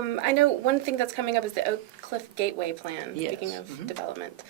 I know one thing that's coming up is the Oak Cliff Gateway Plan, Yes. speaking of development.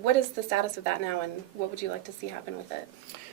What is the status of that now, and what would you like to see happen with it?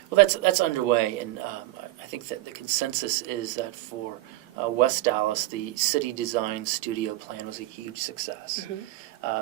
Well, that's underway, and I think that the consensus is that for West Dallas, the CityDesign Studio plan was a huge success.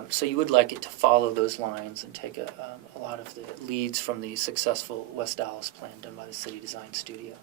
So you would like it to follow those lines and take a lot of the leads from the successful West Dallas plan done by the CityDesign Studio.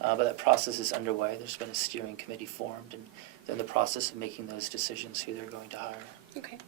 But that process is underway. There's been a steering committee formed, and they're in the process of making those decisions who they're going to hire. Okay.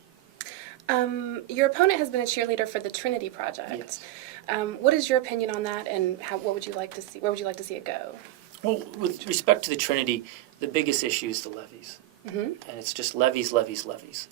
Your opponent has been a cheerleader for the Trinity project. Yes. What is your opinion on that, and what would you like to see? Where would you like to see it go? Well, with respect to the Trinity, the biggest issue is the levees. And it's just levees, levees, levees.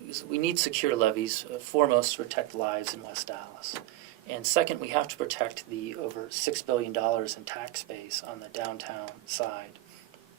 Because we need secure levees, foremost to protect lives in West Dallas. And second, we have to protect the over $6 billion in tax base on the downtown side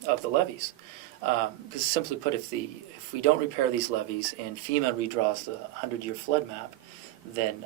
of the levees. Because simply put, if we don't repair these levees and FEMA redraws the 100-year flood map, then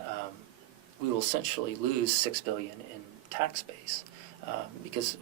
we will essentially lose $6 billion in tax base. Because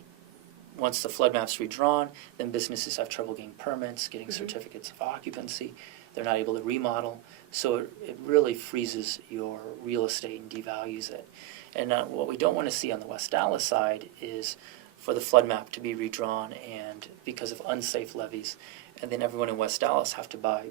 once the flood map's redrawn, then businesses have trouble getting permits, getting certificates of occupancy. They're not able to remodel. So it really freezes your real estate and devalues it. And what we don't want to see on the West Dallas side is for the flood map to be redrawn and because of unsafe levees, and then everyone in West Dallas have to buy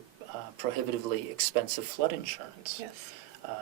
prohibitively expensive flood insurance. Yes.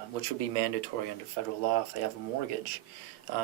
Which would be mandatory under federal law if they have a mortgage,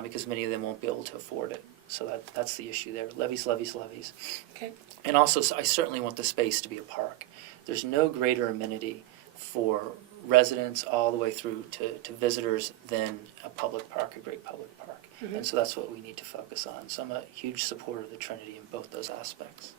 because many of them won't be able to afford it. So that's the issue there. Levees, levees, levees. Okay. And also, I certainly want the space to be a park. There's no greater amenity for residents all the way through to visitors than a public park, a great public park. And so that's what we need to focus on. So I'm a huge supporter of the Trinity in both those aspects.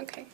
Okay.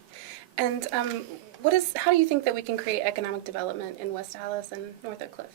And how do you think that we can create economic development in West Dallas and North Oak Cliff?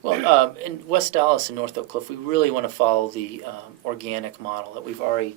Well, in West Dallas and North Oak Cliff, we really want to follow the organic model that we've already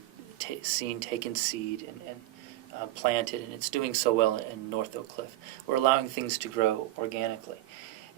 seen taken seed and planted, and it's doing so well in North Oak Cliff. We're allowing things to grow organically.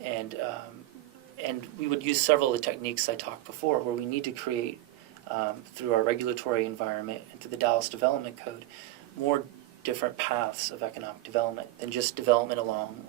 And we would use several of the techniques I talked before, where we need to create, through our regulatory environment and through the Dallas Development Code, more different paths of economic development than just development along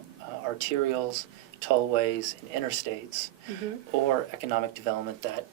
arterials, tollways, and interstates, or economic development that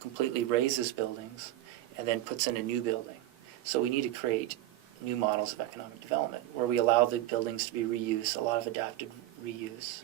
completely raises buildings and then puts in a new building. So we need to create new models of economic development where we allow the buildings to be reused, a lot of adaptive reuse,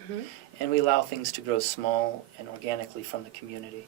and we allow things to grow small and organically from the community.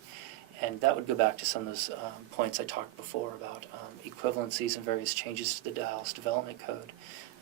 And that would go back to some of those points I talked before about equivalencies and various changes to the Dallas Development Code.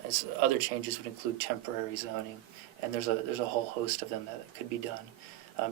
As other changes would include temporary zoning, and there's a whole host of them that could be done.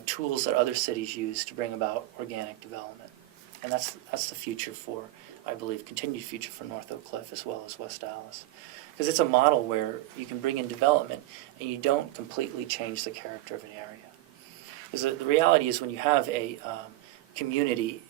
Tools that other cities use to bring about organic development. And that's the future for, I believe, continued future for North Oak Cliff as well as West Dallas. Because it's a model where you can bring in development and you don't completely change the character of an area. Because the reality is when you have a community,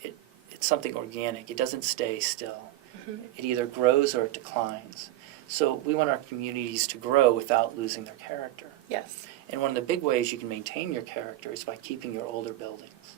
it's something organic. It doesn't stay still. It either grows or it declines. So we want our communities to grow without losing their character. Yes. And one of the big ways you can maintain your character is by keeping your older buildings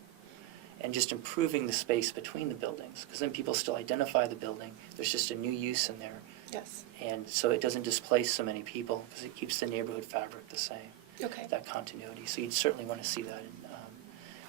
and just improving the space between the buildings, because then people still identify the building. There's just a new use in there. Yes. And so it doesn't displace so many people because it keeps the neighborhood fabric the same. Okay. That continuity. So you'd certainly want to see that in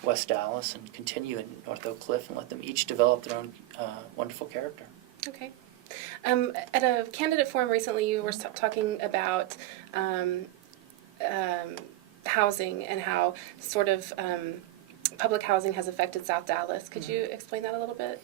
West Dallas and continue in North Oak Cliff and let them each develop their own wonderful character. Okay. At a candidate forum recently, you were talking about housing and how sort of public housing has affected South Dallas. Could you explain that a little bit?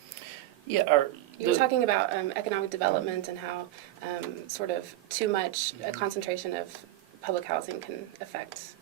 Yeah. You were talking about economic development and how sort of too much a concentration of public housing can affect.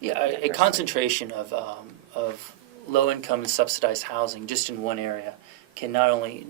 Yeah, a concentration of low-income and subsidized housing just in one area can not only have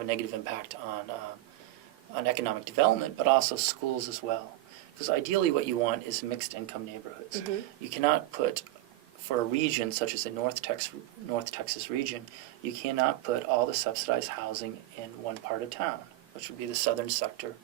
a negative impact on economic development, but also schools as well. Because ideally what you want is mixed-income neighborhoods. You cannot put, for a region such as the North Texas region, you cannot put all the subsidized housing in one part of town, which would be the southern sector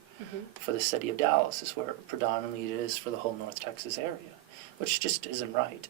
for the city of Dallas, is where predominantly it is for the whole North Texas area, which just isn't right.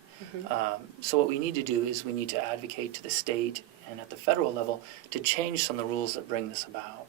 So what we need to do is we need to advocate to the state and at the federal level to change some of the rules that bring this about.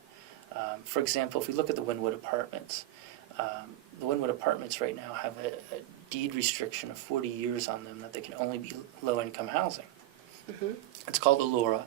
For example, if we look at the Wynwood Apartments, the Wynwood Apartments right now have a deed restriction of 40 years on them that they can only be low-income housing. Mm-hmm. It's called Allura,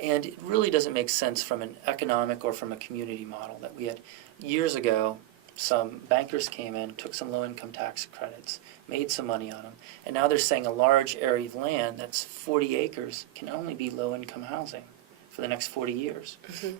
and it really doesn't make sense from an economic or from a community model that we had years ago. Some bankers came in, took some low-income tax credits, made some money on them, and now they're saying a large area of land that's 40 acres can only be low-income housing for the next 40 years. Mm-hmm.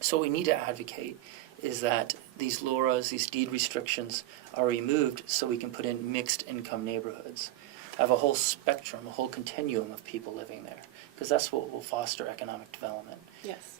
So what we need to advocate is that these LURAs, these deed restrictions, are removed so we can put in mixed-income neighborhoods. Have a whole spectrum, a whole continuum of people living there, because that's what will foster economic development. Yes.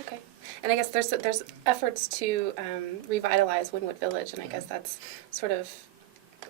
Okay. And I guess there's efforts to revitalize Wynwood Village, and I guess that's sort of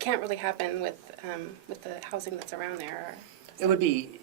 can't really happen with the housing that's around there. It would be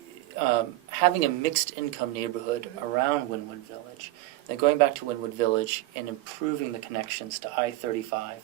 having a mixed-income neighborhood around Wynwood Village, then going back to Wynwood Village and improving the connections to I-35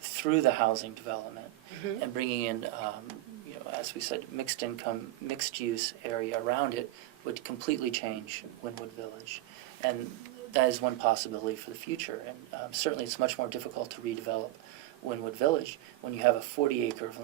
through the housing development, Mm-hmm. and bringing in, as we said, mixed-income, mixed-use area around it would completely change Wynwood Village. And that is one possibility for the future. And certainly it's much more difficult to redevelop Wynwood Village when you have a 40 acres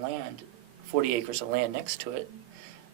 of land next to it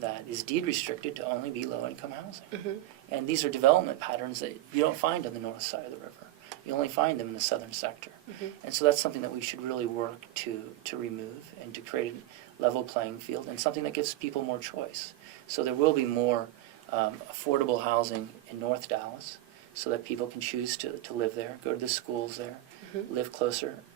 that is deed restricted to only be low-income housing. Mm-hmm. And these are development patterns that you don't find on the north side of the river. You only find them in the southern sector. Mm-hmm. And so that's something that we should really work to remove and to create a level playing field and something that gives people more choice. So there will be more affordable housing in North Dallas so that people can choose to live there, go to the schools there, Mm-hmm. live closer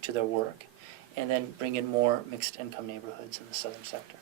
to their work, and then bring in more mixed income neighborhoods in the southern sector.